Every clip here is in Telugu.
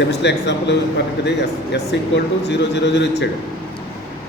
సెమిస్టర్ ఎగ్జాంపుల్ పన్నెండుది ఎస్ ఈక్వల్ టు 0 0 0 ఇచ్చాడు.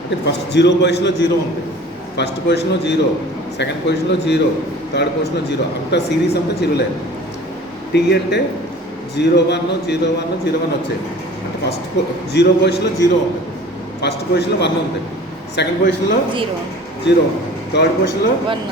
అంటే ఫస్ట్ 0 పొజిషన్లో 0 ఉంది, ఫస్ట్ పొజిషన్లో 0, సెకండ్ పొజిషన్లో 0, థర్డ్ పొజిషన్లో 0, అంతా సిరీస్ అంతా 0లే. టీ అంటే 0 1 0 1 0 1 వచ్చాయి. అంటే ఫస్ట్ 0 పొజిషన్లో 0 ఉంది, ఫస్ట్ పొజిషన్లో 1 ఉంది, సెకండ్ పొజిషన్లో 0 ఉంది, థర్డ్ పొజిషన్లో 1,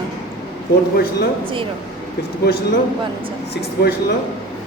ఫోర్త్ పొజిషన్లో 0, ఫిఫ్త్ పొజిషన్లో 1, సిక్స్త్ పొజిషన్లో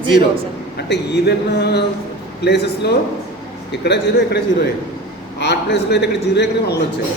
0. అంటే ఈవెన్ ప్లేసెస్లో ఇక్కడ 0 ఇక్కడ 0 ఆడ్ ప్లేస్లో అయితే ఇక్కడ 0 ఇక్కడ 1 వచ్చాయి.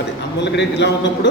అది అందువల్ల ఇక్కడ ఇలా ఉన్నప్పుడు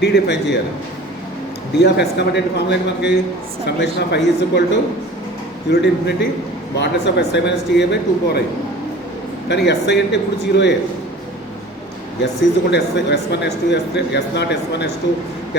డి డిఫైన్ చేయాలి. D of S committed formula ఏంటి మనకి? Summation of I is equal to 0 to infinity modulus of SI minus TA by 2 కానీ ఎస్ఐ అంటే ఇప్పుడు 0 S is equal to S1 S2 S3 S0 S1 S2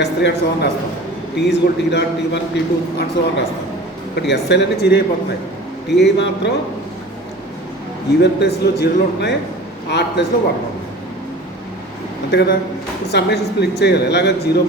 S3 and so on రాస్తాం. T is equal T dot T1 T2 and so on రాస్తాం. బట్ ఎస్ఐలన్నీ 0 అయిపోతున్నాయి. టీఐ మాత్రం ఈవెన్ ప్లేస్లో 0లు ఉంటున్నాయి, ఆడ్ ప్లేస్లో 1 ఉన్నాయి, అంతే కదా. ఇప్పుడు సమ్మేషన్ స్ప్లిట్ చేయాలి. ఎలాగ 0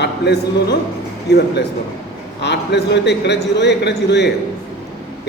ఆడ్ ప్లేస్లోనూ ఈవెన్ ప్లేస్లోనూ. ఆడ్ ప్లేస్లో అయితే ఇక్కడ 0 ఇక్కడ 0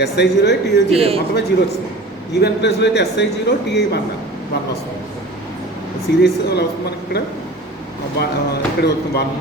ఎస్ఐ 0 టీఐ 0 మొత్తమే 0 వచ్చింది. ఈవెన్ ప్లేస్లో అయితే SI 0 టీఐ 1 వస్తుంది. సిరీస్ వస్తుంది మనకి ఇక్కడ ఇక్కడ 1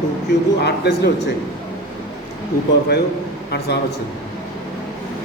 2 క్యూబ్ ఆడ్ ప్లేస్లో వచ్చాయి, 2 power 5 అండ్ సార్ వచ్చింది.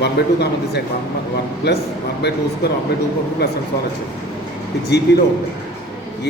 1/2 కామన్ తీసేయండి, 1 plus 1/2 square 1/2 power plus and sir వచ్చింది. ఇది జీపీలో ఉంది.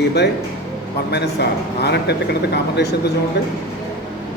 A/1 minus are. ఆర్ అంటే ఎక్కడైతే కామన్ రేషియోతో చూడండి,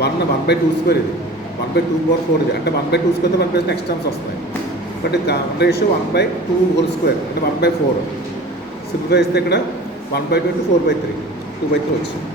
1/2 స్క్వేర్ ఇది, 1/2 power 4 ఇది. అంటే 1/2 స్క్వేర్తో 1 నెక్స్ట్ టర్మ్స్ వస్తాయి. But common ratio 1/2 whole square అంటే 1/4. సింపుల్గా ఇస్తే ఇక్కడ 1/2 4/3 2/3 వచ్చింది.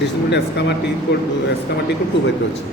Distribution S, T equal to 2/3 వచ్చింది.